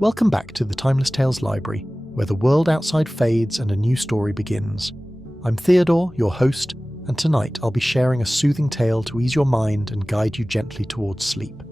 Welcome back to the Timeless Tales Library, where the world outside fades and a new story begins. I'm Theodore, your host, and tonight I'll be sharing a soothing tale to ease your mind and guide you gently towards sleep.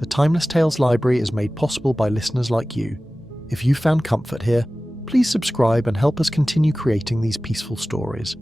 The Timeless Tales Library is made possible by listeners like you. If you found comfort here, please subscribe and help us continue creating these peaceful stories.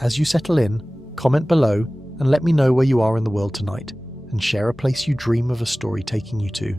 As you settle in, comment below and let me know where you are in the world tonight, and share a place you dream of a story taking you to.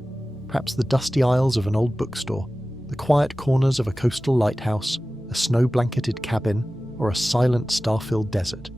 Perhaps the dusty aisles of an old bookstore, the quiet corners of a coastal lighthouse, a snow-blanketed cabin, or a silent star-filled desert.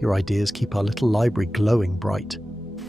Your ideas keep our little library glowing bright.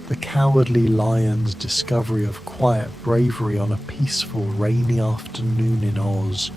The Cowardly Lion's discovery of quiet bravery on a peaceful, rainy afternoon in Oz.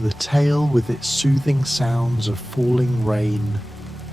The tale with its soothing sounds of falling rain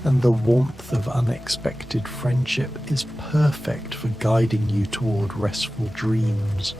and the warmth of unexpected friendship is perfect for guiding you toward restful dreams.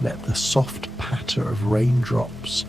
Let the soft patter of raindrops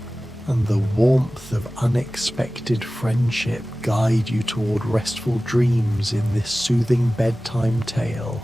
and the warmth of unexpected friendship guide you toward restful dreams in this soothing bedtime tale.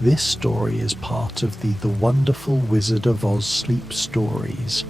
This story is part of the Wonderful Wizard of Oz sleep stories.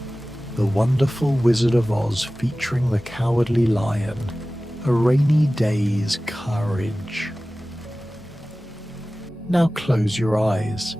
The Wonderful Wizard of Oz featuring the Cowardly Lion, a rainy day's courage. Now close your eyes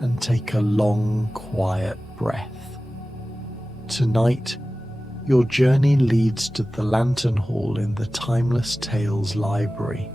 and take a long, quiet breath. Tonight, your journey leads to the Lantern Hall in the Timeless Tales Library.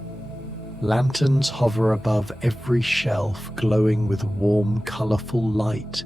Lanterns hover above every shelf, glowing with warm, colourful light.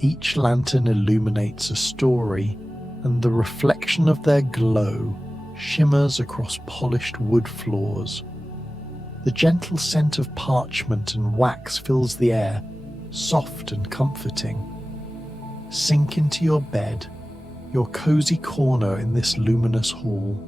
Each lantern illuminates a story, and the reflection of their glow shimmers across polished wood floors. The gentle scent of parchment and wax fills the air, soft and comforting. Sink into your bed, your cozy corner in this luminous hall.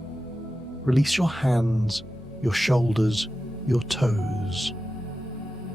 Release your hands, your shoulders, your toes.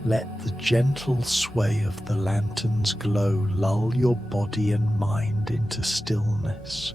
Let the gentle sway of the lantern's glow lull your body and mind into stillness.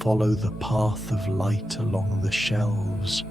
Follow the path of light along the shelves.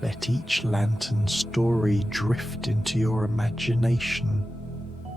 Let each lantern's story drift into your imagination,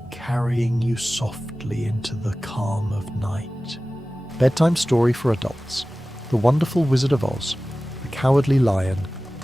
carrying you softly into the calm of night. Bedtime Story for Adults. The Wonderful Wizard of Oz, the Cowardly Lion,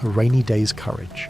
a rainy day's courage.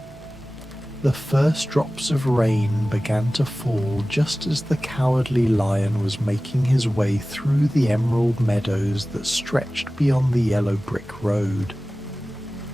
The first drops of rain began to fall just as the Cowardly Lion was making his way through the emerald meadows that stretched beyond the yellow brick road.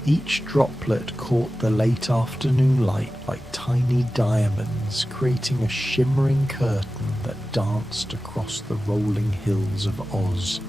Each droplet caught the late afternoon light like tiny diamonds, creating a shimmering curtain that danced across the rolling hills of Oz.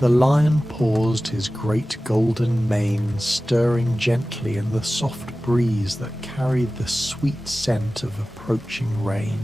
The lion paused, his great golden mane stirring gently in the soft breeze that carried the sweet scent of approaching rain.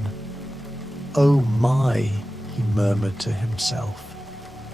"Oh my," he murmured to himself,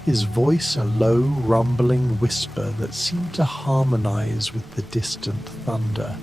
his voice a low, rumbling whisper that seemed to harmonize with the distant thunder.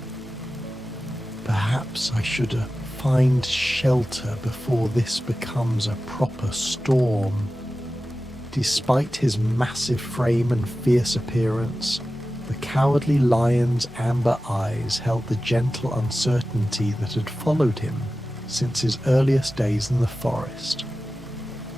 "Perhaps I should find shelter before this becomes a proper storm." Despite his massive frame and fierce appearance, the Cowardly Lion's amber eyes held the gentle uncertainty that had followed him since his earliest days in the forest.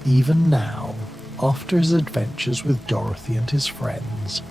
Even now, after his adventures with Dorothy and his friends,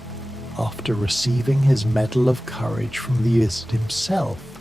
after receiving his Medal of Courage from the wizard himself,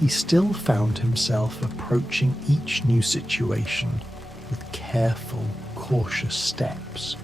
he still found himself approaching each new situation with careful, cautious steps.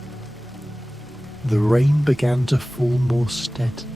The rain began to fall more steadily,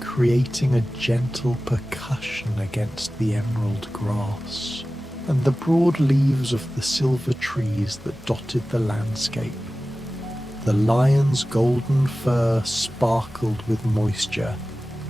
creating a gentle percussion against the emerald grass and the broad leaves of the silver trees that dotted the landscape. The lion's golden fur sparkled with moisture,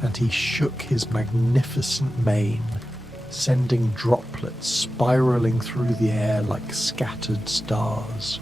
and he shook his magnificent mane, sending droplets spiraling through the air like scattered stars.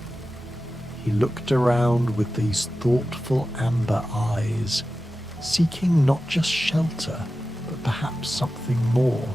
He looked around with these thoughtful amber eyes, seeking not just shelter, but perhaps something more,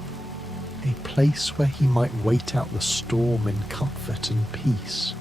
a place where he might wait out the storm in comfort and peace.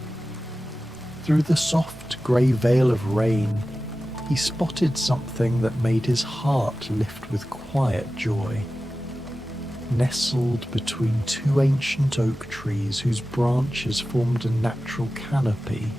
Through the soft grey veil of rain, he spotted something that made his heart lift with quiet joy. Nestled between two ancient oak trees whose branches formed a natural canopy,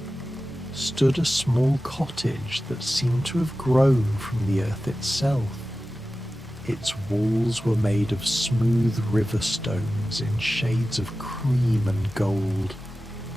stood a small cottage that seemed to have grown from the earth itself. Its walls were made of smooth river stones in shades of cream and gold,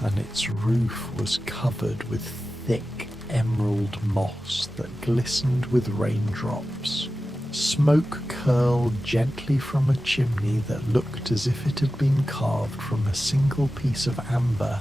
and its roof was covered with thick emerald moss that glistened with raindrops. Smoke curled gently from a chimney that looked as if it had been carved from a single piece of amber,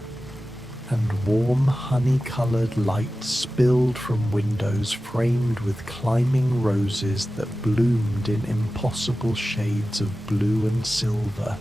and warm honey-coloured light spilled from windows framed with climbing roses that bloomed in impossible shades of blue and silver.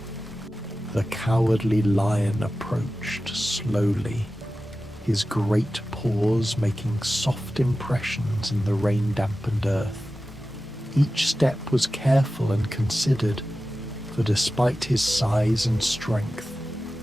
The Cowardly Lion approached slowly, his great paws making soft impressions in the rain-dampened earth. Each step was careful and considered, for despite his size and strength,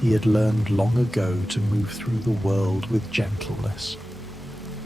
he had learned long ago to move through the world with gentleness.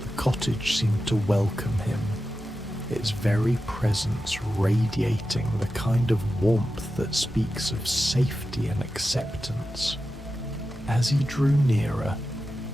The cottage seemed to welcome him, its very presence radiating the kind of warmth that speaks of safety and acceptance. As he drew nearer,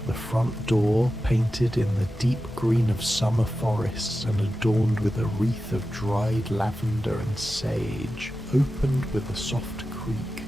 the front door, painted in the deep green of summer forests and adorned with a wreath of dried lavender and sage, opened with a soft creak.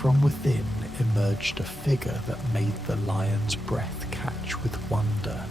From within emerged a figure that made the lion's breath catch with wonder.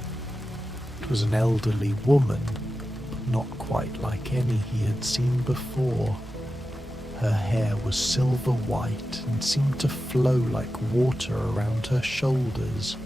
It was an elderly woman, but not quite like any he had seen before. Her hair was silver white and seemed to flow like water around her shoulders,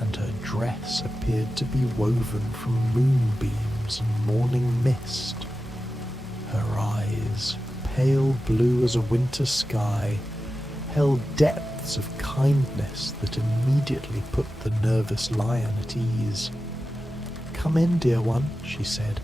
and her dress appeared to be woven from moonbeams and morning mist. Her eyes, pale blue as a winter sky, held depths of kindness that immediately put the nervous lion at ease. "Come in, dear one," she said,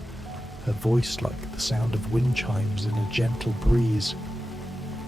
her voice like the sound of wind chimes in a gentle breeze.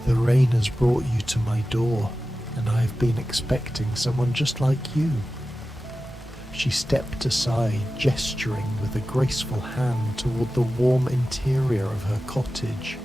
"The rain has brought you to my door, and I have been expecting someone just like you." She stepped aside, gesturing with a graceful hand toward the warm interior of her cottage.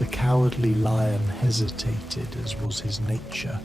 The Cowardly Lion hesitated, as was his nature.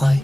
I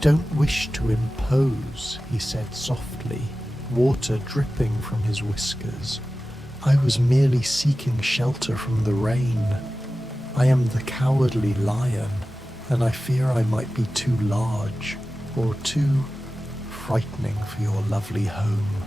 don't wish to impose," he said softly, water dripping from his whiskers. "I was merely seeking shelter from the rain. I am the Cowardly Lion, and I fear I might be too large or too frightening for your lovely home."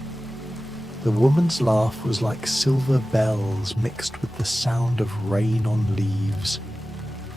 The woman's laugh was like silver bells mixed with the sound of rain on leaves.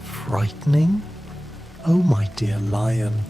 "Frightening? Oh, my dear lion,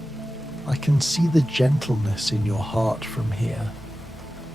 I can see the gentleness in your heart from here.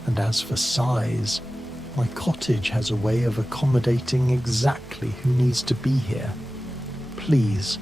And as for size, my cottage has a way of accommodating exactly who needs to be here. Please,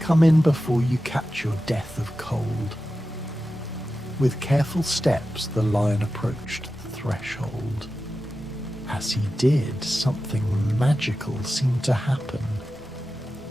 come in before you catch your death of cold." With careful steps, the lion approached the threshold. As he did, something magical seemed to happen.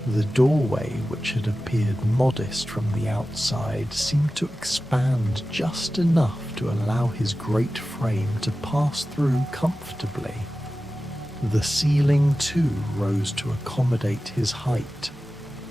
The doorway, which had appeared modest from the outside, seemed to expand just enough to allow his great frame to pass through comfortably. The ceiling, too, rose to accommodate his height,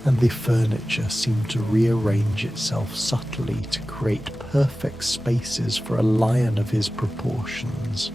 and the furniture seemed to rearrange itself subtly to create perfect spaces for a lion of his proportions.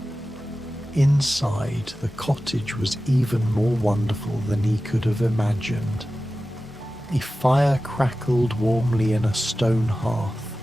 Inside, the cottage was even more wonderful than he could have imagined. A fire crackled warmly in a stone hearth,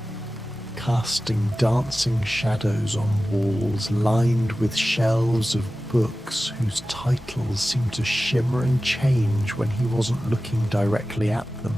casting dancing shadows on walls lined with shelves of books whose titles seemed to shimmer and change when he wasn't looking directly at them.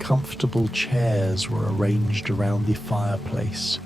Comfortable chairs were arranged around the fireplace,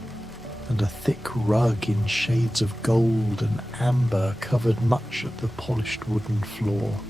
and a thick rug in shades of gold and amber covered much of the polished wooden floor.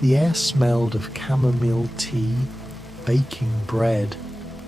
The air smelled of chamomile tea, baking bread,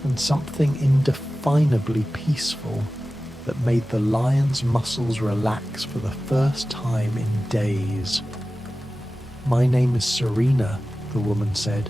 and something indefinably peaceful that made the lion's muscles relax for the first time in days. "My name is Serena," the woman said,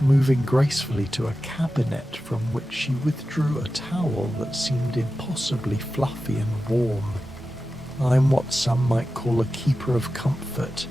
moving gracefully to a cabinet from which she withdrew a towel that seemed impossibly fluffy and warm. "I'm what some might call a keeper of comfort,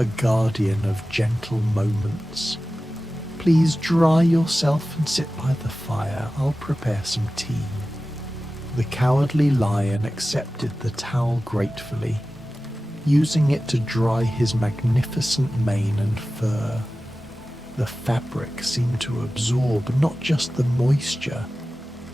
a guardian of gentle moments. Please dry yourself and sit by the fire. I'll prepare some tea. The Cowardly Lion accepted the towel gratefully, using it to dry his magnificent mane and fur. The fabric seemed to absorb not just the moisture,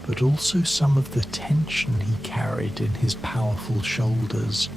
but also some of the tension he carried in his powerful shoulders.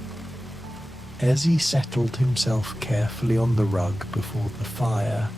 As he settled himself carefully on the rug before the fire,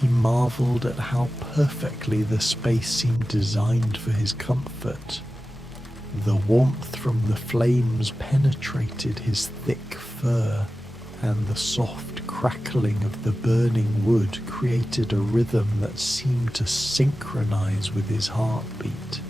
he marveled at how perfectly the space seemed designed for his comfort. The warmth from the flames penetrated his thick fur, and the soft crackling of the burning wood created a rhythm that seemed to synchronize with his heartbeat.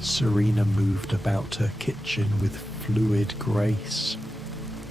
Serena moved about her kitchen with fluid grace,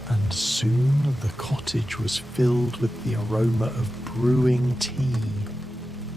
and soon the cottage was filled with the aroma of brewing tea.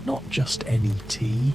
Not just any tea,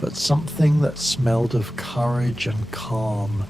but something that smelled of courage and calm,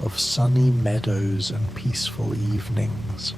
of sunny meadows and peaceful evenings.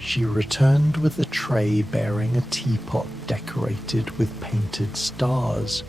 She returned with a tray bearing a teapot decorated with painted stars,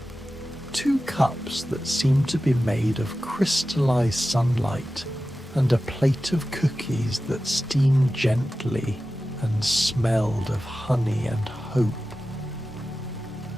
2 cups that seemed to be made of crystallized sunlight, and a plate of cookies that steamed gently and smelled of honey and hope.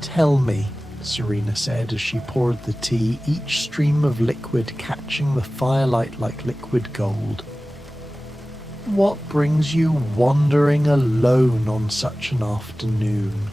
"Tell me," Serena said as she poured the tea, each stream of liquid catching the firelight like liquid gold, "what brings you wandering alone on such an afternoon?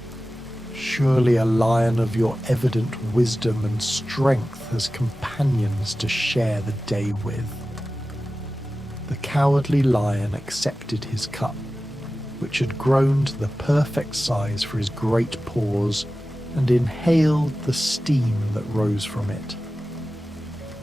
Surely a lion of your evident wisdom and strength has companions to share the day with." The Cowardly Lion accepted his cup, which had grown to the perfect size for his great paws, and inhaled the steam that rose from it.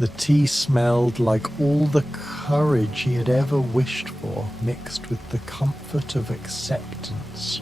The tea smelled like all the courage he had ever wished for, mixed with the comfort of acceptance.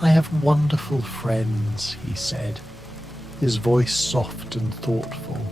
"I have wonderful friends," he said, his voice soft and thoughtful.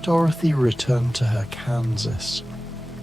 Dorothy returned to her Kansas,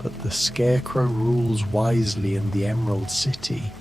but the Scarecrow rules wisely in the Emerald City,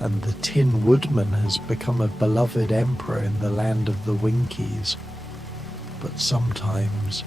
and the Tin Woodman has become a beloved emperor in the land of the Winkies. But sometimes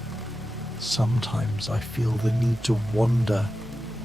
I feel the need to wander,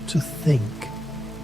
to think,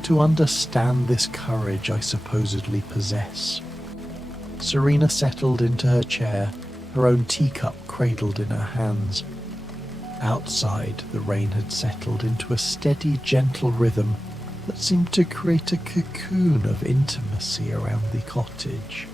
to understand this courage I supposedly possess. Serena settled into her chair, her own teacup cradled in her hands. Outside, the rain had settled into a steady, gentle rhythm that seemed to create a cocoon of intimacy around the cottage.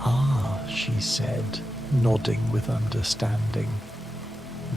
"Ah," she said, nodding with understanding.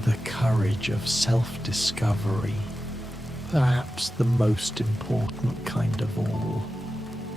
"The courage of self-discovery, perhaps the most important kind of all."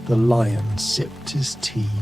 The lion sipped his tea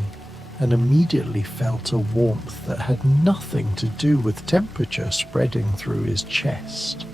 and immediately felt a warmth that had nothing to do with temperature spreading through his chest.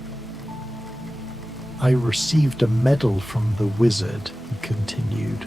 "I received a medal from the wizard," he continued,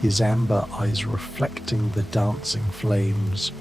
his amber eyes reflecting the dancing flames.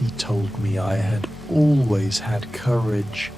"He told me I had always had courage,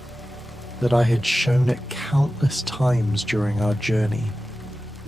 that I had shown it countless times during our journey,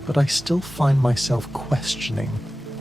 but I still find myself questioning,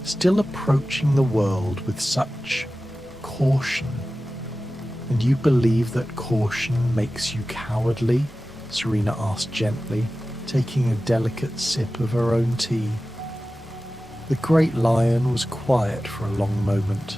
still approaching the world with such caution." "And you believe that caution makes you cowardly?" Serena asked gently, taking a delicate sip of her own tea. The great lion was quiet for a long moment,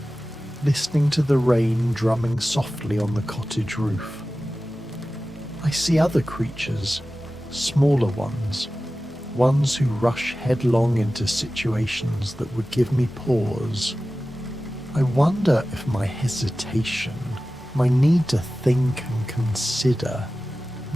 listening to the rain drumming softly on the cottage roof. "I see other creatures, smaller ones who rush headlong into situations that would give me pause. I wonder if my hesitation, my need to think and consider,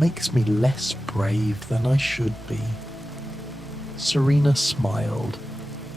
makes me less brave than I should be." Serena smiled,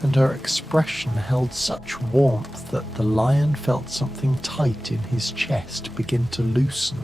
and her expression held such warmth that the lion felt something tight in his chest begin to loosen.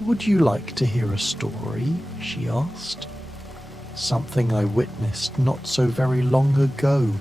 "Would you like to hear a story?" she asked. "Something I witnessed not so very long ago,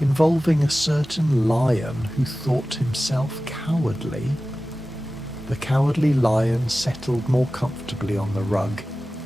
involving a certain lion who thought himself cowardly." The Cowardly Lion settled more comfortably on the rug,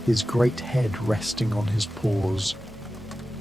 his great head resting on his paws.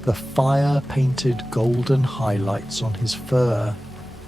The fire painted golden highlights on his fur,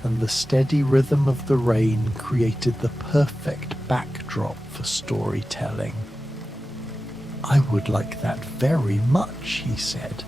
and the steady rhythm of the rain created the perfect backdrop for storytelling. "I would like that very much," he said.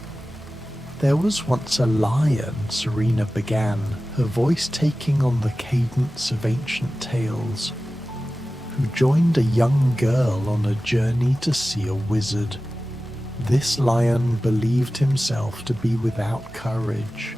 "There was once a lion," Serena began, her voice taking on the cadence of ancient tales, "who joined a young girl on a journey to see a wizard. This lion believed himself to be without courage,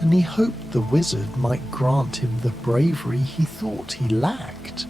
and he hoped the wizard might grant him the bravery he thought he lacked."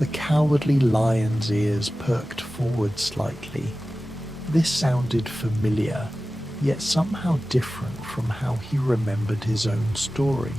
The cowardly lion's ears perked forward slightly. This sounded familiar, yet somehow different from how he remembered his own story.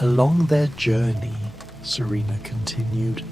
"Along their journey," Serena continued,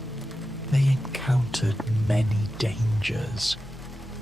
"they encountered many dangers.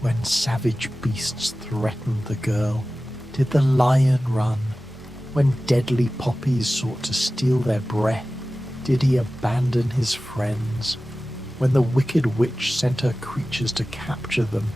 When savage beasts threatened the girl, did the lion run? When deadly poppies sought to steal their breath, did he abandon his friends? When the wicked witch sent her creatures to capture them,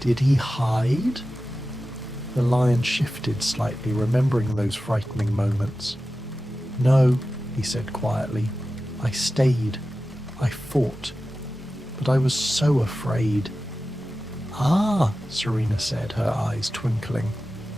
did he hide?" The lion shifted slightly, remembering those frightening moments. "No," he said quietly, "I stayed. I fought. But I was so afraid." "Ah," Serena said, her eyes twinkling,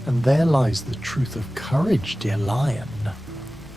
"and there lies the truth of courage, dear lion.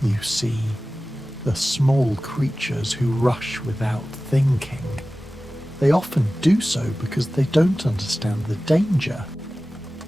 You see, the small creatures who rush without thinking, they often do so because they don't understand the danger.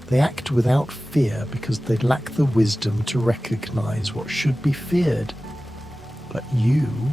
They act without fear because they lack the wisdom to recognize what should be feared. But you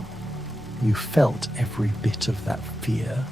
felt every bit of that fear,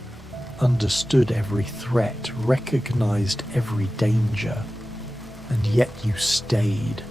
understood every threat, recognized every danger, and yet you stayed,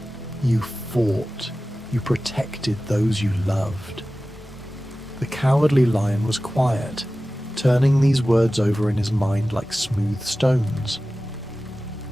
you fought, you protected those you loved." The cowardly lion was quiet, turning these words over in his mind like smooth stones.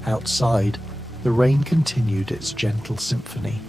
Outside, the rain continued its gentle symphony,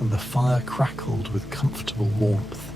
and the fire crackled with comfortable warmth.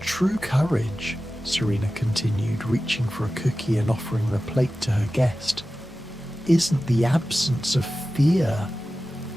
"True courage," Serena continued, reaching for a cookie and offering the plate to her guest, "isn't the absence of fear.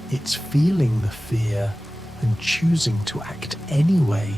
It's feeling the fear and choosing to act anyway.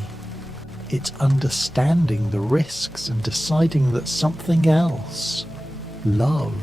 It's understanding the risks and deciding that something else, love,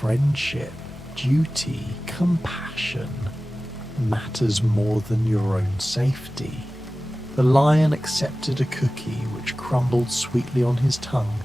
friendship, duty, compassion, matters more than your own safety." The lion accepted a cookie which crumbled sweetly on his tongue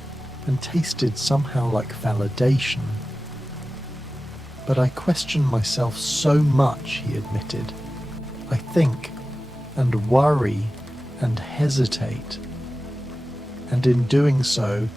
and tasted somehow like validation. "But I question myself so much," he admitted. "I think and worry and hesitate. And in doing so,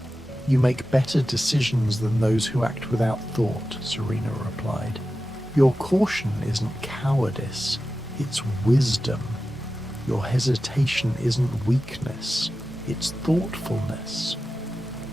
you make better decisions than those who act without thought," Serena replied. "Your caution isn't cowardice, it's wisdom. Your hesitation isn't weakness, it's thoughtfulness.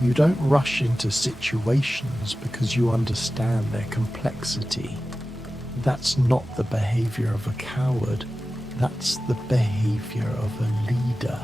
You don't rush into situations because you understand their complexity. That's not the behavior of a coward, that's the behavior of a leader."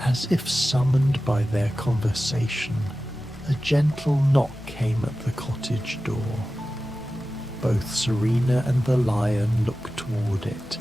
As if summoned by their conversation, a gentle knock came at the cottage door. Both Serena and the lion looked toward it,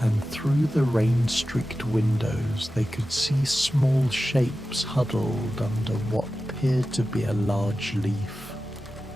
and through the rain-streaked windows they could see small shapes huddled under what appeared to be a large leaf.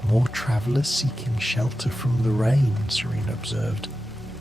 "More travellers seeking shelter from the rain," Serena observed,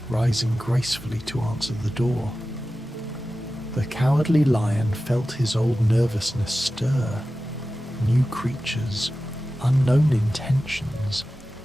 rising gracefully to answer the door. The cowardly lion felt his old nervousness stir. New creatures, unknown intentions.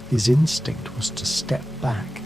His instinct was to step back,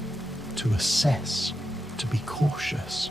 to assess, to be cautious.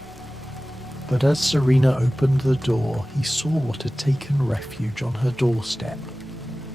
But as Serena opened the door, he saw what had taken refuge on her doorstep.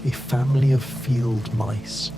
A family of field mice,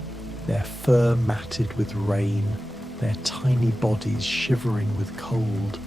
their fur matted with rain, their tiny bodies shivering with cold.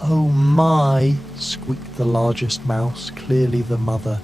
"Oh my," squeaked the largest mouse, clearly the mother.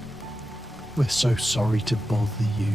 "We're so sorry to bother you,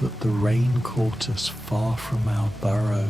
but the rain caught us far from our burrow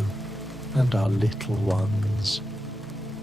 and our little ones."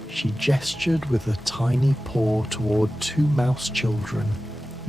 She gestured with a tiny paw toward two mouse children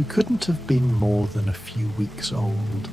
who couldn't have been more than a few weeks old.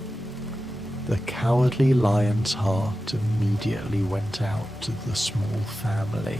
The Cowardly Lion's heart immediately went out to the small family,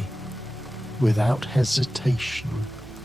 without hesitation,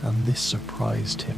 and this surprised him.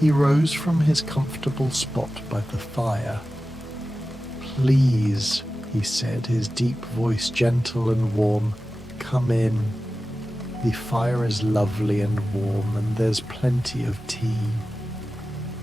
He rose from his comfortable spot by the fire. "Please," he said, his deep voice gentle and warm, "come in. The fire is lovely and warm, and there's plenty of tea."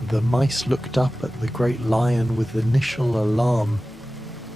The mice looked up at the great lion with initial alarm,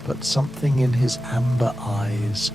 but something in his amber eyes,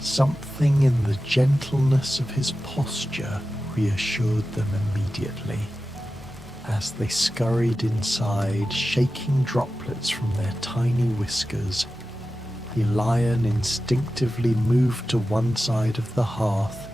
something in the gentleness of his posture reassured them immediately. As they scurried inside, shaking droplets from their tiny whiskers, the lion instinctively moved to one side of the hearth,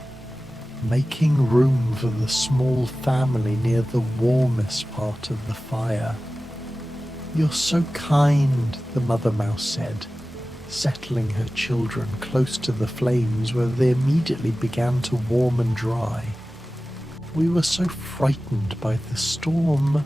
making room for the small family near the warmest part of the fire. "You're so kind," the mother mouse said, settling her children close to the flames where they immediately began to warm and dry. "We were so frightened by the storm."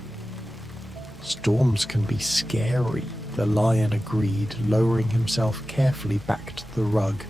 "Storms can be scary," the lion agreed, lowering himself carefully back to the rug.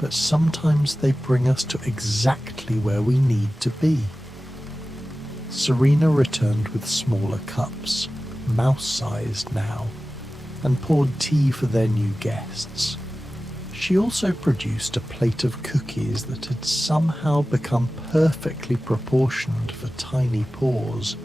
"But sometimes they bring us to exactly where we need to be." Serena returned with smaller cups, mouse-sized now, and poured tea for their new guests. She also produced a plate of cookies that had somehow become perfectly proportioned for tiny paws.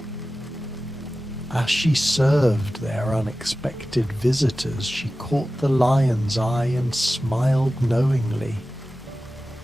As she served their unexpected visitors, she caught the lion's eye and smiled knowingly.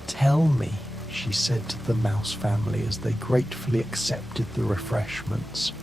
"Tell me," she said to the mouse family as they gratefully accepted the refreshments,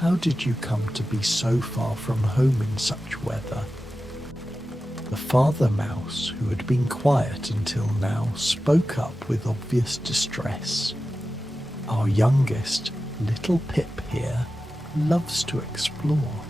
"how did you come to be so far from home in such weather?" The father mouse, who had been quiet until now, spoke up with obvious distress. "Our youngest, little Pip here, loves to explore.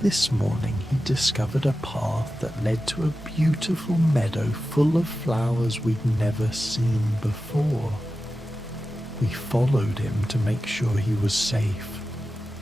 This morning he discovered a path that led to a beautiful meadow full of flowers we'd never seen before. We followed him to make sure he was safe,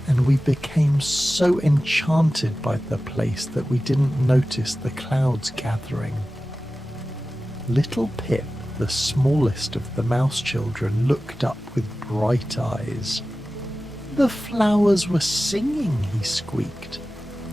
and we became so enchanted by the place that we didn't notice the clouds gathering." Little Pip, the smallest of the mouse children, looked up with bright eyes. "The flowers were singing," he squeaked.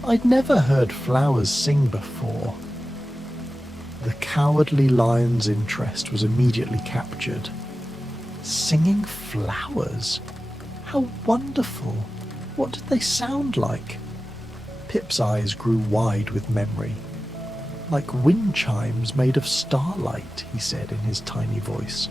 "I'd never heard flowers sing before." The Cowardly Lion's interest was immediately captured. Singing flowers? How wonderful! What did they sound like? Pip's eyes grew wide with memory. "Like wind chimes made of starlight," he said in his tiny voice.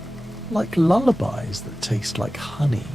"Like lullabies that taste like honey."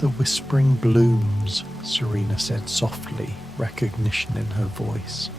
"The whispering blooms," Serena said softly, recognition in her voice.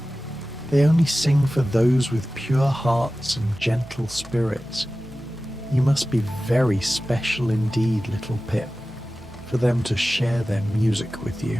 "They only sing for those with pure hearts and gentle spirits. You must be very special indeed, little Pip, for them to share their music with you."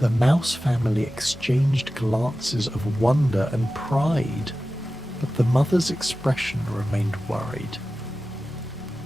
The mouse family exchanged glances of wonder and pride, but the mother's expression remained worried.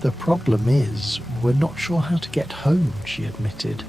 "The problem is, we're not sure how to get home," she admitted.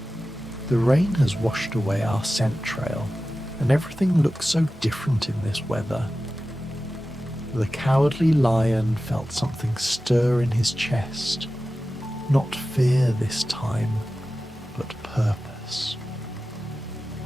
"The rain has washed away our scent trail, and everything looks so different in this weather." The Cowardly Lion felt something stir in his chest. Not fear this time, but purpose.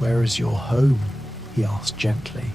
"Where is your home?" he asked gently.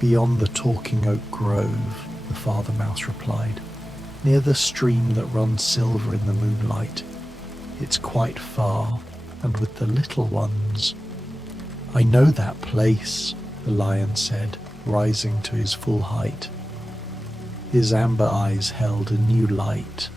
"Beyond the talking oak grove," the father mouse replied, "near the stream that runs silver in the moonlight. It's quite far, and with the little ones." "I know that place," the lion said, rising to his full height. His amber eyes held a new light,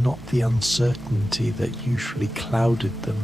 not the uncertainty that usually clouded them,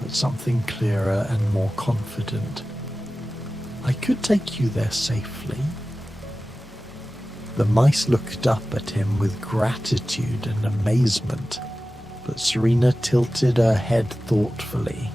but something clearer and more confident. "I could take you there safely." The mice looked up at him with gratitude and amazement, but Serena tilted her head thoughtfully.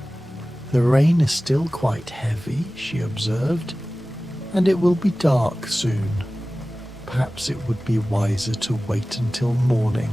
"The rain is still quite heavy," she observed, "and it will be dark soon. Perhaps it would be wiser to wait until morning."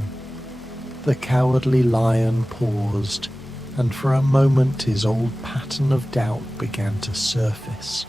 The Cowardly Lion paused, and for a moment his old pattern of doubt began to surface.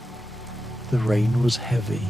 The rain was heavy.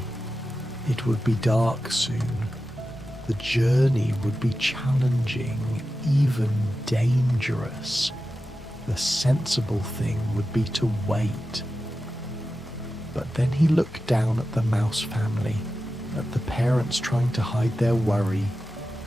It would be dark soon. The journey would be challenging, even dangerous. The sensible thing would be to wait. But then he looked down at the mouse family, at the parents trying to hide their worry,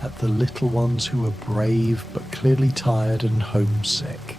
at the little ones who were brave but clearly tired and homesick.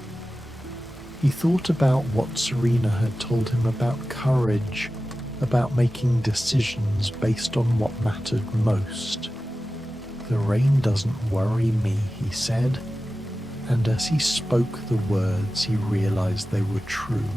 He thought about what Serena had told him about courage, about making decisions based on what mattered most. "The rain doesn't worry me," he said, and as he spoke the words he realized they were true.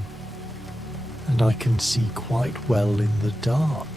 "And I can see quite well in the dark.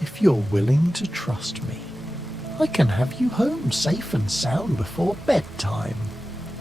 If you're willing to trust me, I can have you home safe and sound before bedtime."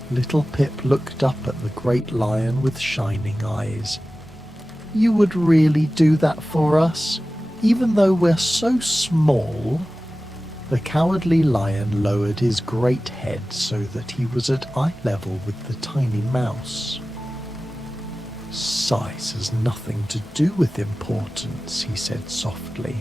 Little Pip looked up at the great lion with shining eyes. "You would really do that for us, even though we're so small?" The Cowardly Lion lowered his great head so that he was at eye level with the tiny mouse. "Size has nothing to do with importance," he said softly.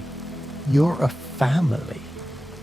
"You're a family,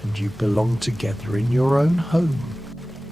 and you belong together in your own home.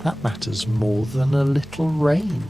That matters more than a little rain."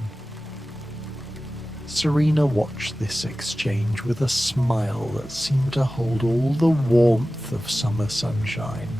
Serena watched this exchange with a smile that seemed to hold all the warmth of summer sunshine.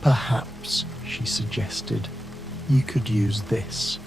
"Perhaps," she suggested, "you could use this."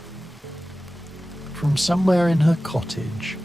From somewhere in her cottage,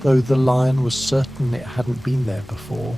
though the lion was certain it hadn't been there before,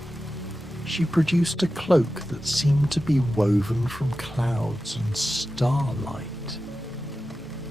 she produced a cloak that seemed to be woven from clouds and starlight.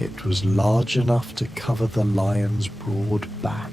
It was large enough to cover the lion's broad back,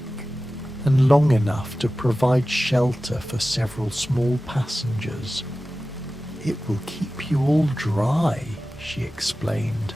and long enough to provide shelter for several small passengers. "It will keep you all dry," she explained,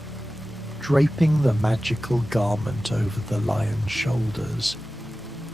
draping the magical garment over the lion's shoulders,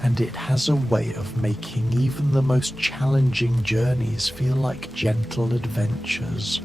"and it has a way of making even the most challenging journeys feel like gentle adventures."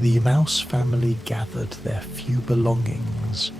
The mouse family gathered their few belongings,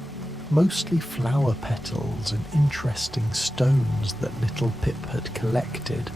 mostly flower petals and interesting stones that little Pip had collected,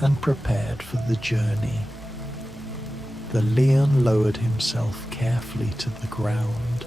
and prepared for the journey. The lion lowered himself carefully to the ground,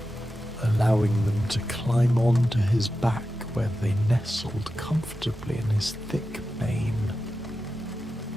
allowing them to climb onto his back where they nestled comfortably in his thick mane.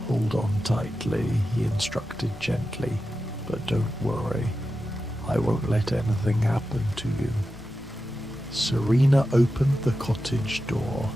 "Hold on tightly," he instructed gently, "but don't worry. I won't let anything happen to you." Serena opened the cottage door,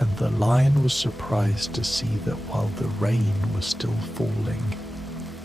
and the lion was surprised to see that while the rain was still falling,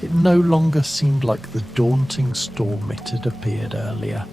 it no longer seemed like the daunting storm it had appeared earlier.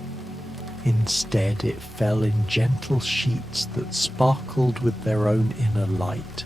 Instead, it fell in gentle sheets that sparkled with their own inner light,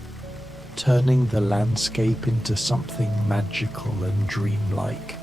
turning the landscape into something magical and dreamlike.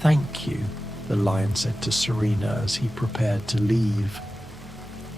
"Thank you," the lion said to Serena as he prepared to leave,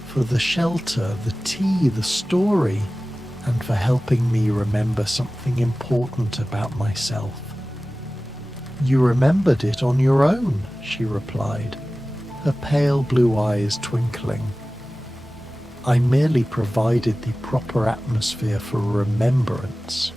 "for the shelter, the tea, the story, and for helping me remember something important about myself." "You remembered it on your own," she replied, her pale blue eyes twinkling. "I merely provided the proper atmosphere for remembrance.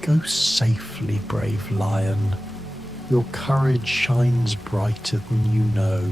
Go safely, brave lion. Your courage shines brighter than you know."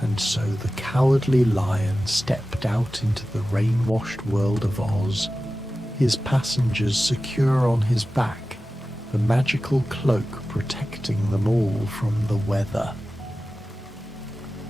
And so the Cowardly Lion stepped out into the rain-washed world of Oz, his passengers secure on his back, the magical cloak protecting them all from the weather.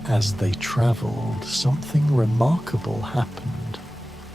As they travelled, something remarkable happened.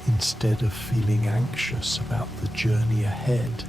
Instead of feeling anxious about the journey ahead,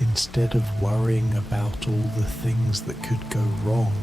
instead of worrying about all the things that could go wrong,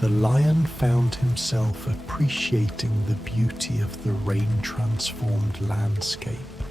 the lion found himself appreciating the beauty of the rain-transformed landscape.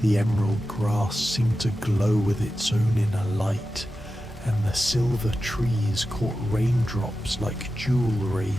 The emerald grass seemed to glow with its own inner light, and the silver trees caught raindrops like jewellery.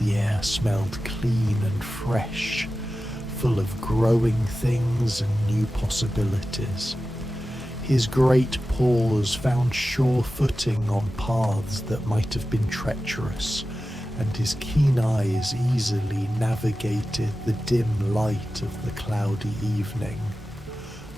The air smelled clean and fresh, full of growing things and new possibilities. His great paws found sure footing on paths that might have been treacherous, and his keen eyes easily navigated the dim light of the cloudy evening.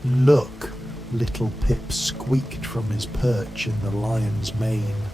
"Look!" little Pip squeaked from his perch in the lion's mane.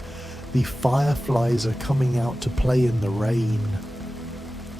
"The fireflies are coming out to play in the rain."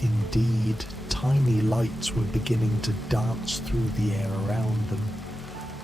Indeed, tiny lights were beginning to dance through the air around them.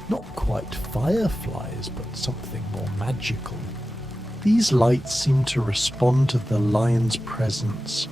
Not quite fireflies, but something more magical. These lights seemed to respond to the lion's presence,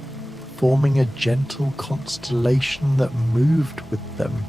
forming a gentle constellation that moved with them,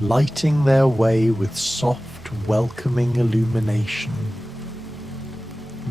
lighting their way with soft, welcoming illumination.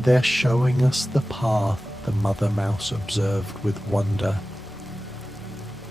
"They're showing us the path," the mother mouse observed with wonder.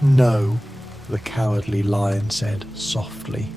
"No," the cowardly lion said softly,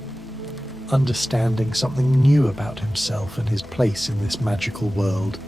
understanding something new about himself and his place in this magical world.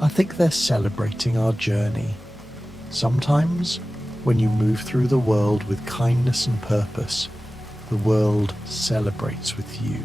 "I think they're celebrating our journey. Sometimes, when you move through the world with kindness and purpose, the world celebrates with you."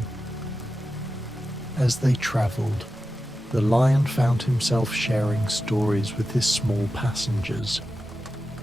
As they travelled, the lion found himself sharing stories with his small passengers.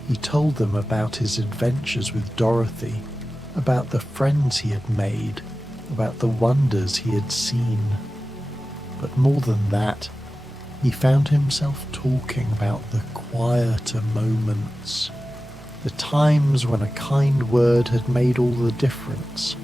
He told them about his adventures with Dorothy, about the friends he had made, about the wonders he had seen. But more than that, he found himself talking about the quieter moments, the times when a kind word had made all the difference,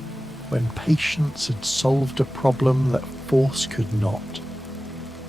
when patience had solved a problem that force could not,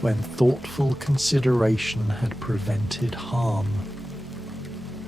when thoughtful consideration had prevented harm.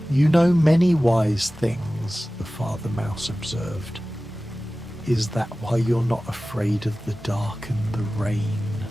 "You know many wise things," the father mouse observed. "Is that why you're not afraid of the dark and the rain?"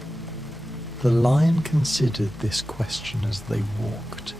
The lion considered this question as they walked.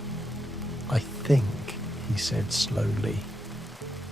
"I think," he said slowly,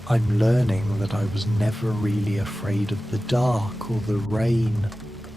"I'm learning that I was never really afraid of the dark or the rain,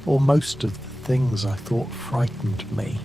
or most of the things I thought frightened me.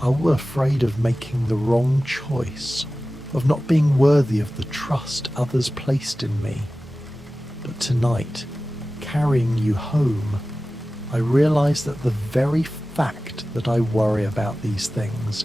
I was afraid of making the wrong choice, of not being worthy of the trust others placed in me. But tonight, carrying you home, I realize that the very fact that I worry about these things,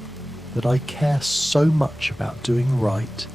that I care so much about doing right,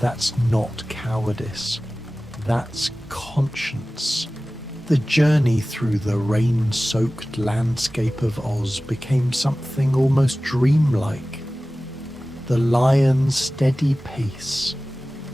that's not cowardice, that's conscience." The journey through the rain-soaked landscape of Oz became something almost dreamlike. The lion's steady pace,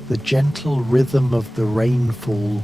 the gentle rhythm of the rainfall,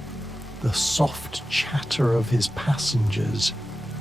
the soft chatter of his passengers,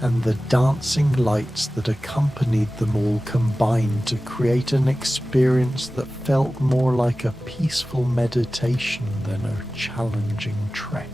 and the dancing lights that accompanied them all combined to create an experience that felt more like a peaceful meditation than a challenging trek.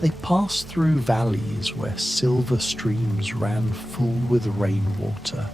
They passed through valleys where silver streams ran full with rainwater,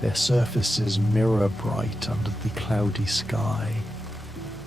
their surfaces mirror bright under the cloudy sky.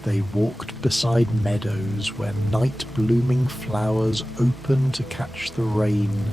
They walked beside meadows where night-blooming flowers opened to catch the rain,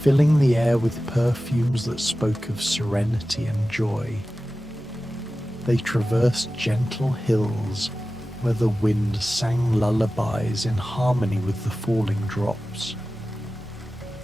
filling the air with perfumes that spoke of serenity and joy. They traversed gentle hills where the wind sang lullabies in harmony with the falling drops.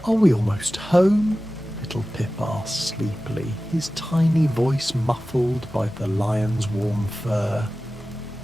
"Are we almost home?" little Pip asked sleepily, his tiny voice muffled by the lion's warm fur.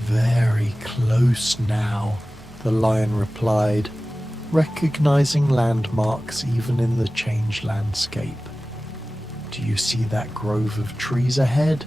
"Very close now," the lion replied, recognizing landmarks even in the changed landscape. "Do you see that grove of trees ahead?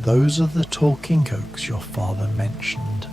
Those are the talking oaks your father mentioned."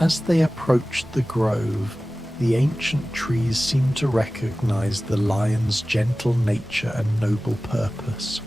As they approached the grove, the ancient trees seemed to recognize the lion's gentle nature and noble purpose.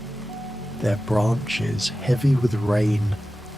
Their branches, heavy with rain,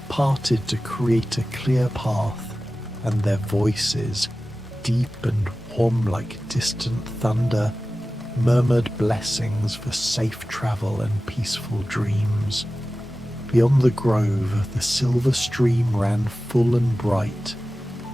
parted to create a clear path, and their voices, deep and warm like distant thunder, murmured blessings for safe travel and peaceful dreams. Beyond the grove, the silver stream ran full and bright,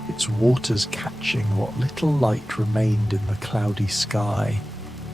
its waters catching what little light remained in the cloudy sky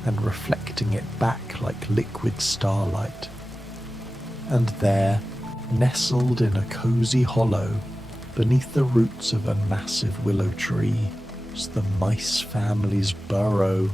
and reflecting it back like liquid starlight. And there, nestled in a cozy hollow, beneath the roots of a massive willow tree, was the mice family's burrow,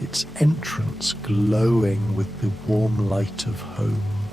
its entrance glowing with the warm light of home.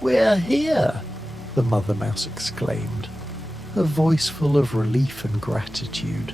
"We're here!" the mother mouse exclaimed, her voice full of relief and gratitude.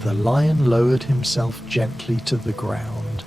The lion lowered himself gently to the ground,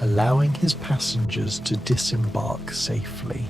allowing his passengers to disembark safely.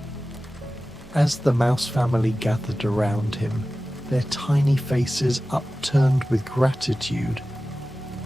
As the mouse family gathered around him, their tiny faces upturned with gratitude,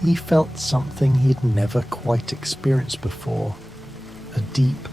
he felt something he'd never quite experienced before, a deep,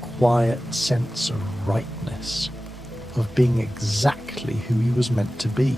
quiet sense of rightness, of being exactly who he was meant to be.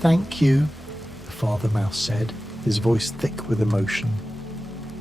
"Thank you," the father mouse said, his voice thick with emotion.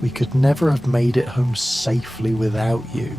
"We could never have made it home safely without you.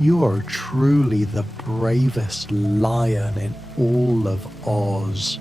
You are truly the bravest lion in all of Oz."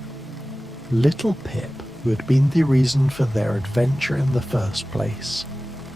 Little Pip, who had been the reason for their adventure in the first place,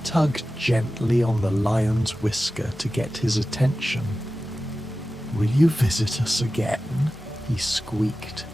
tugged gently on the lion's whisker to get his attention. "Will you visit us again?" he squeaked.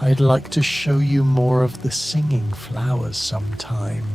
"I'd like to show you more of the singing flowers sometime."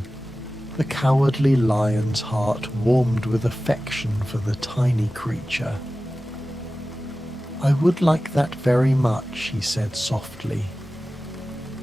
The cowardly lion's heart warmed with affection for the tiny creature. "I would like that very much," he said softly.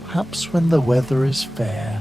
"Perhaps when the weather is fair,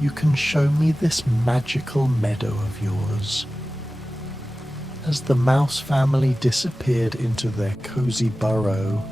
you can show me this magical meadow of yours." As the mouse family disappeared into their cozy burrow,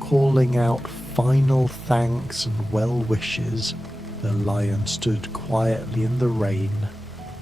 calling out final thanks and well wishes, the lion stood quietly in the rain,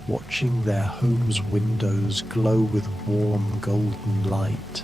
watching their home's windows glow with warm golden light.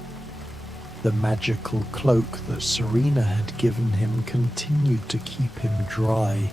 The magical cloak that Serena had given him continued to keep him dry,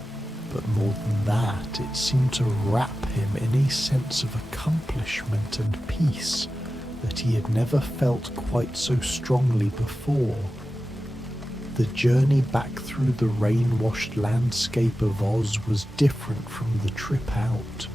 but more than that, it seemed to wrap him in a sense of accomplishment and peace that he had never felt quite so strongly before. The journey back through the rain-washed landscape of Oz was different from the trip out.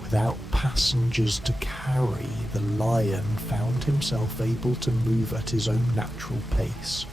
Without passengers to carry, the lion found himself able to move at his own natural pace,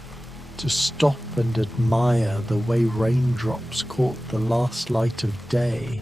to stop and admire the way raindrops caught the last light of day,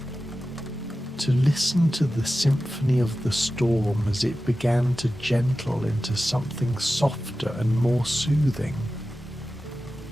to listen to the symphony of the storm as it began to gentle into something softer and more soothing.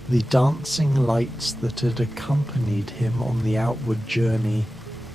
The dancing lights that had accompanied him on the outward journey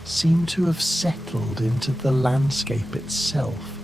seemed to have settled into the landscape itself,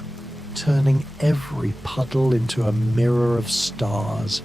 turning every puddle into a mirror of stars,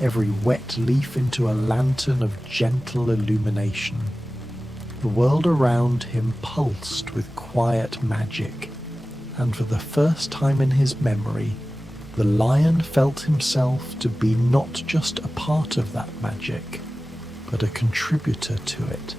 every wet leaf into a lantern of gentle illumination. The world around him pulsed with quiet magic, and for the first time in his memory, the lion felt himself to be not just a part of that magic, but a contributor to it.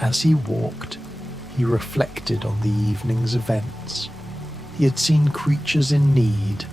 As he walked, he reflected on the evening's events. He had seen creatures in need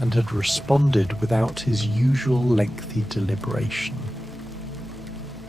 and had responded without his usual lengthy deliberation.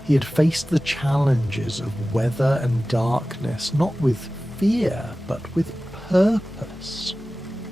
He had faced the challenges of weather and darkness not with fear, but with purpose.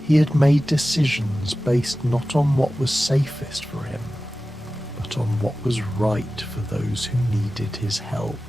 He had made decisions based not on what was safest for him, but on what was right for those who needed his help.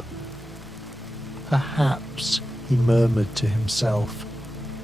"Perhaps," he murmured to himself,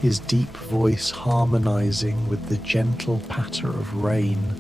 his deep voice harmonizing with the gentle patter of rain,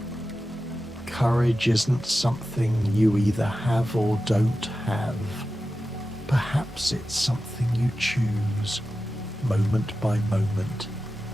"courage isn't something you either have or don't have. Perhaps it's something you choose, moment by moment,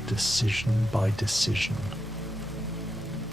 decision by decision."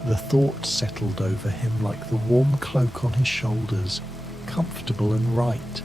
The thought settled over him like the warm cloak on his shoulders, comfortable and right.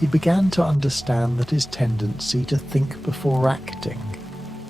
He began to understand that his tendency to think before acting,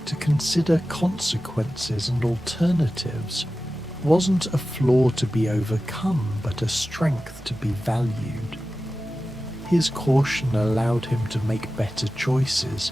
to consider consequences and alternatives, wasn't a flaw to be overcome, but a strength to be valued. His caution allowed him to make better choices,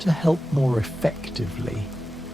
to help more effectively,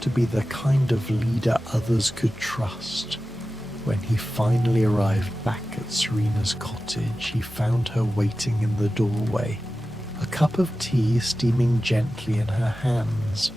to be the kind of leader others could trust. When he finally arrived back at Serena's cottage, he found her waiting in the doorway, a cup of tea steaming gently in her hands.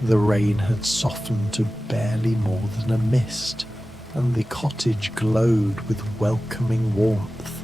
The rain had softened to barely more than a mist, and the cottage glowed with welcoming warmth.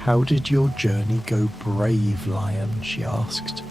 "How did your journey go, brave lion?" she asked,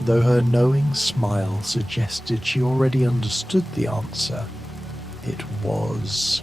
though her knowing smile suggested she already understood the answer. It was.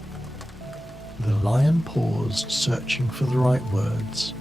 The lion paused, searching for the right words.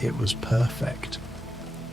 It was perfect.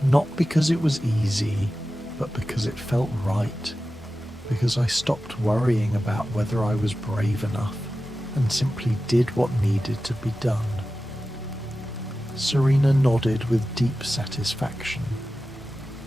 Not because it was easy, but because it felt right. Because I stopped worrying about whether I was brave enough and simply did what needed to be done. Serena nodded with deep satisfaction.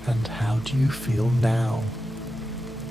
"And how do you feel now?"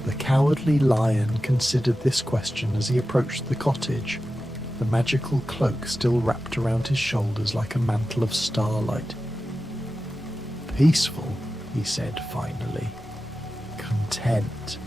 The cowardly lion considered this question as he approached the cottage, the magical cloak still wrapped around his shoulders like a mantle of starlight. "Peaceful," he said finally. "Content.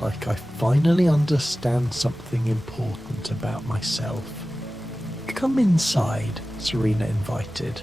Like I finally understand something important about myself." "Come inside," Serena invited.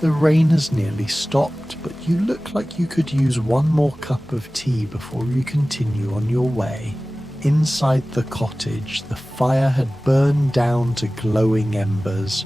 "The rain has nearly stopped, but you look like you could use one more cup of tea before you continue on your way." Inside the cottage, the fire had burned down to glowing embers,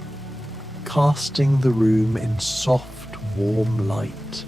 casting the room in soft, warm light.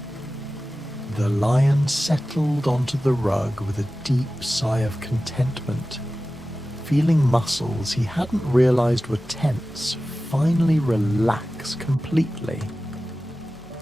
The lion settled onto the rug with a deep sigh of contentment, feeling muscles he hadn't realized were tense finally relax completely.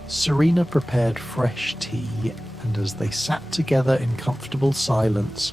Serena prepared fresh tea, and as they sat together in comfortable silence,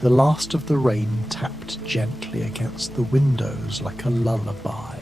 the last of the rain tapped gently against the windows like a lullaby.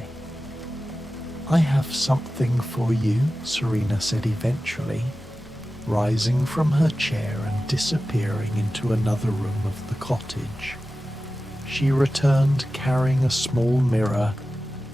"I have something for you," Serena said eventually, rising from her chair and disappearing into another room of the cottage. She returned carrying a small mirror,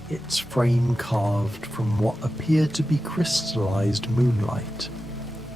its frame carved from what appeared to be crystallized moonlight.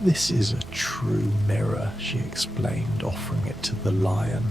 "This is a true mirror," she explained, offering it to the lion.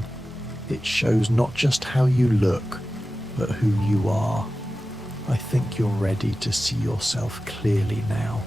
"It shows not just how you look, but who you are. I think you're ready to see yourself clearly now."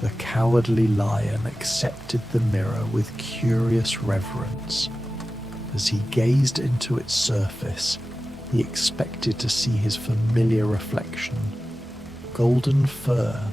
The cowardly lion accepted the mirror with curious reverence. As he gazed into its surface, he expected to see his familiar reflection: golden fur,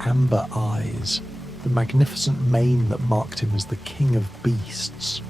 amber eyes, the magnificent mane that marked him as the king of beasts.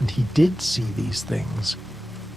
And he did see these things,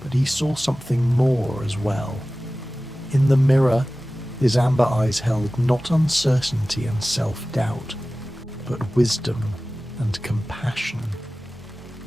but he saw something more as well. In the mirror, his amber eyes held not uncertainty and self-doubt, but wisdom and compassion.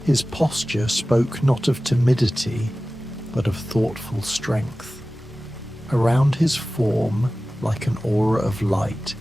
His posture spoke not of timidity, but of thoughtful strength. Around his form, like an aura of light,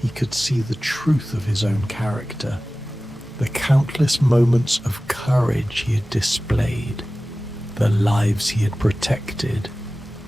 he could see the truth of his own character, the countless moments of courage he had displayed, the lives he had protected,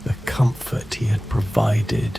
the comfort he had provided,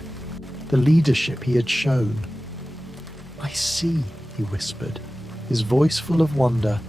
the leadership he had shown. "I see," he whispered, his voice full of wonder.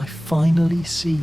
"I finally see."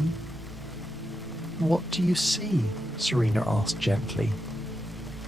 "What do you see?" Serena asked gently.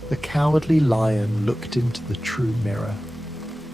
The cowardly lion looked into the true mirror,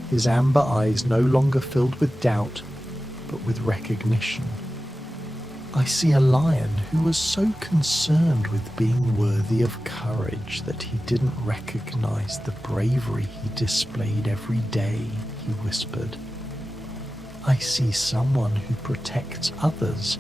his amber eyes no longer filled with doubt, but with recognition. "I see a lion who was so concerned with being worthy of courage that he didn't recognize the bravery he displayed every day," he whispered. "I see someone who protects others,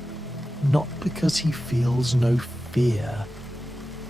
not because he feels no fear,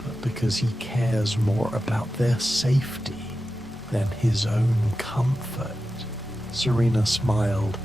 but because he cares more about their safety than his own comfort." Serena smiled.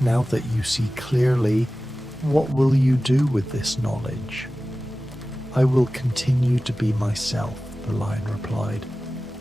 "Now that you see clearly, what will you do with this knowledge?" "I will continue to be myself," the lion replied,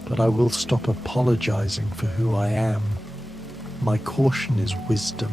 "but I will stop apologizing for who I am. My caution is wisdom,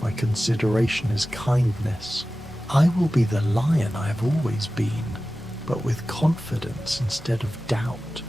my consideration is kindness. I will be the lion I have always been, but with confidence instead of doubt."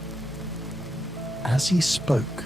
As he spoke,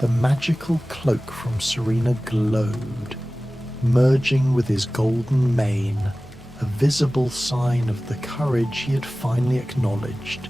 the magical cloak from Serena glowed, merging with his golden mane, a visible sign of the courage he had finally acknowledged.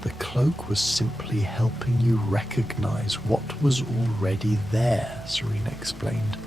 The cloak was simply helping you recognize what was already there, Serena explained.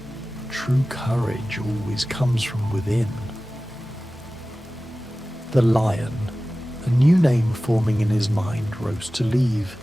True courage always comes from within. The lion, A new name forming in his mind rose to leave.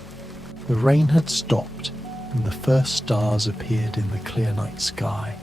The rain had stopped, and the first stars appeared in the clear night sky.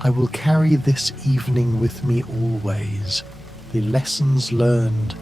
I will carry this evening with me always, the lessons learned,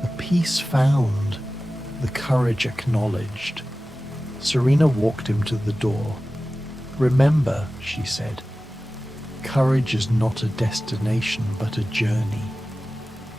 the peace found, the courage acknowledged. Serena walked him to the door. Remember, she said, courage is not a destination but a journey.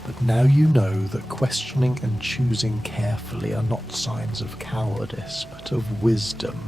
But now you know that questioning and choosing carefully are not signs of cowardice, but of wisdom.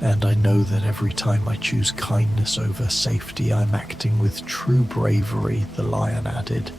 And I know that every time I choose kindness over safety, I'm acting with true bravery, the lion added.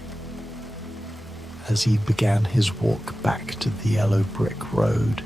As he began his walk back to the yellow brick road,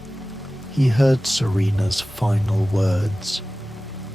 he heard Serena's final words.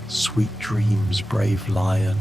Sweet dreams, brave lion.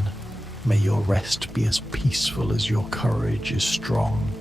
May your rest be as peaceful as your courage is strong.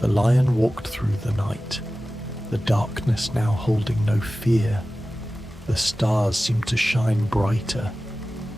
The lion walked through the night, the darkness now holding no fear. The stars seemed to shine brighter,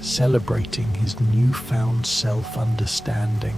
celebrating his newfound self-understanding.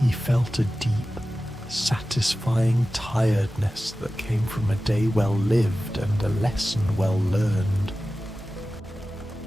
He felt a deep, satisfying tiredness that came from a day well lived and a lesson well learned.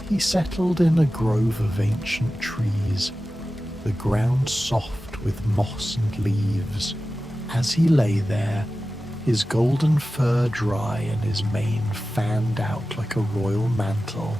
He settled in a grove of ancient trees, the ground soft with moss and leaves. As he lay there, his golden fur dry and his mane fanned out like a royal mantle,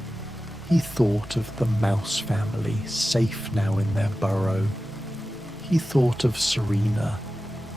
he thought of the mouse family, safe now in their burrow. He thought of Serena,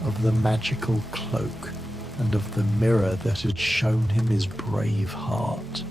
of the magical cloak, and of the mirror that had shown him his brave heart.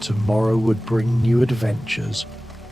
Tomorrow would bring new adventures,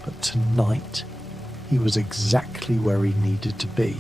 but tonight he was exactly where he needed to be,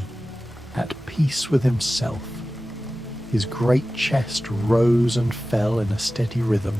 at peace with himself. His great chest rose and fell in a steady rhythm.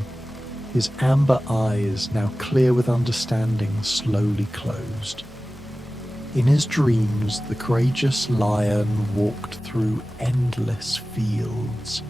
His amber eyes, now clear with understanding, slowly closed. In his dreams, the courageous lion walked through endless fields,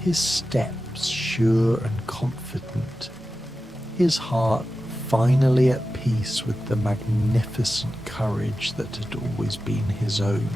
his steps sure and confident, his heart finally at peace with the magnificent courage that had always been his own.